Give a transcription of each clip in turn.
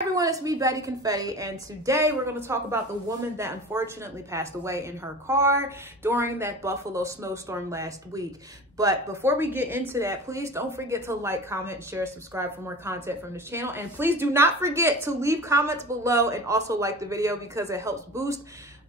Everyone, it's me, Betty Confetti, and today we're going to talk about the woman that unfortunately passed away in her car during that Buffalo snowstorm last week. But before we get into that, please don't forget to like, comment, share, subscribe for more content from this channel. And please do not forget to leave comments below and also like the video because it helps boost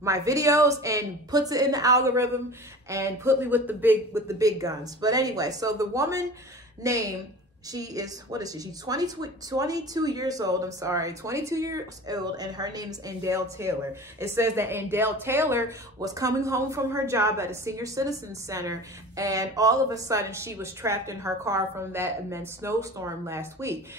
my videos and puts it in the algorithm and put me with the big guns. But anyway, so the woman name, she's 22 years old, 22 years old, and her name is Andell Taylor. It says that Andell Taylor was coming home from her job at a senior citizen center, and all of a sudden she was trapped in her car from that immense snowstorm last week.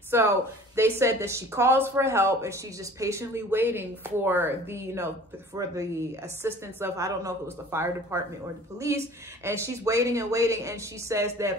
So they said that she calls for help and she's just patiently waiting for the assistance of, I don't know if it was the fire department or the police, and she's waiting and waiting, and she says that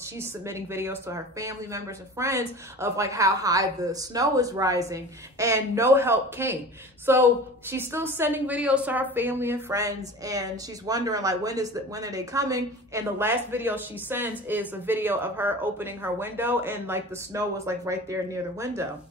she's submitting videos to her family members and friends of like how high the snow is rising, and no help came. So she's still sending videos to her family and friends, and she's wondering like when are they coming? And the last video she sends is a video of her opening her window, and like the snow was like right there near the window.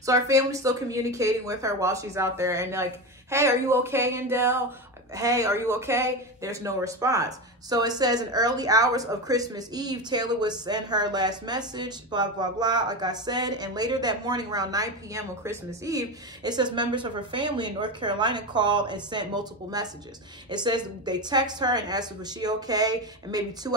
So her family's still communicating with her while she's out there, and like, hey, are you okay, Andell? Hey, are you okay? There's no response. So it says in early hours of Christmas Eve, Taylor was sent her last message, blah, blah, blah, like I said. And later that morning around 9 p.m. on Christmas Eve, it says members of her family in North Carolina called and sent multiple messages. It says they text her and asked her, was she okay? And maybe 2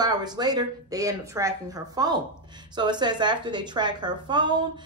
hours later, they end up tracking her phone. So it says after they track her phone,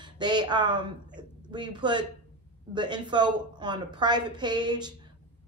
we put the info on a private page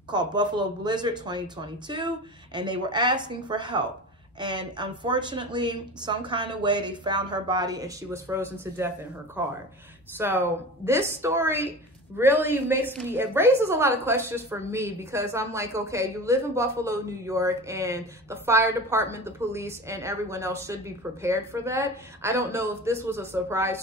called Buffalo Blizzard 2022, and they were asking for help. And unfortunately, some kind of way they found her body and she was frozen to death in her car. So this story really it raises a lot of questions for me, because I'm like, okay, you live in Buffalo, New York, and the fire department, the police, and everyone else should be prepared for that. I don't know if this was a surprise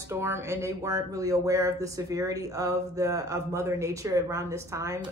storm and they weren't really aware of the severity of Mother Nature around this time.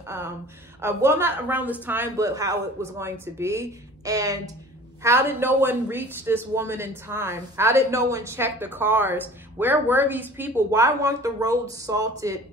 Well, not around this time, but how it was going to be. And how did no one reach this woman in time? How did no one check the cars? Where were these people? Why weren't the roads salted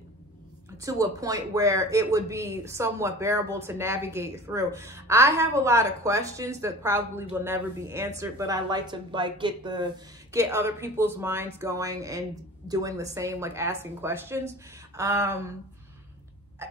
to a point where it would be somewhat bearable to navigate through? I have a lot of questions that probably will never be answered, but I like to get other people's minds going and doing the same, like asking questions.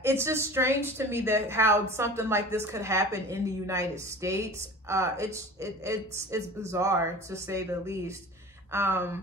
It's just strange to me that how something like this could happen in the United States. It's bizarre, to say the least. And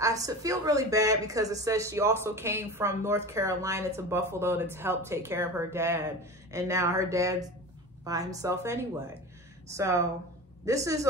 I feel really bad because it says she also came from North Carolina to Buffalo to help take care of her dad, and now her dad's by himself anyway. So this is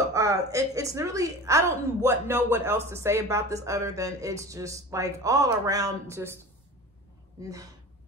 it's really, I don't know what else to say about this other than it's just like all around just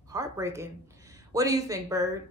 heartbreaking. What do you think, Bird?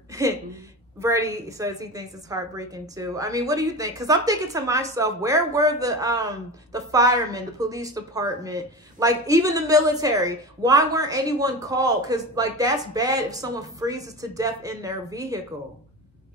Birdie says he thinks it's heartbreaking too. I mean, what do you think? Because I'm thinking to myself, where were the firemen, the police department, like even the military? Why weren't anyone called? Because like that's bad if someone freezes to death in their vehicle.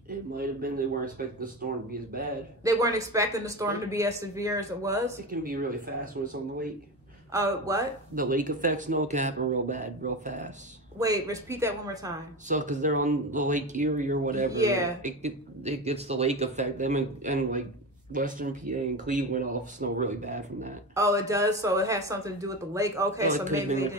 It might have been they weren't expecting the storm to be as bad. They weren't expecting the storm to be as severe as it was? It can be really fast when it's on the lake. What? The lake effect snow can happen real bad, real fast. Wait, repeat that one more time. So, because they're on the Lake Erie or whatever. Yeah. It gets the lake effect. Them and like Western PA and Cleveland all snow really bad from that. Oh, it does? So it has something to do with the lake? Okay, so maybe they didn't know.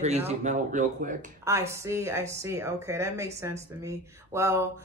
Crazy amount real quick. I see. Okay, that makes sense to me. Well,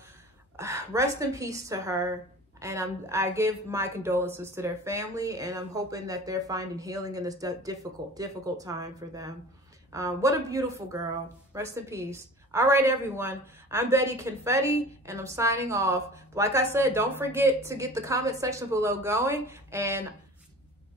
rest in peace to her. And I give my condolences to their family, and I'm hoping that they're finding healing in this difficult time for them. What a beautiful girl. Rest in peace. All right, everyone. I'm Betty Confetti, and I'm signing off. Like I said, don't forget to get the comment section below going, and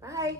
bye.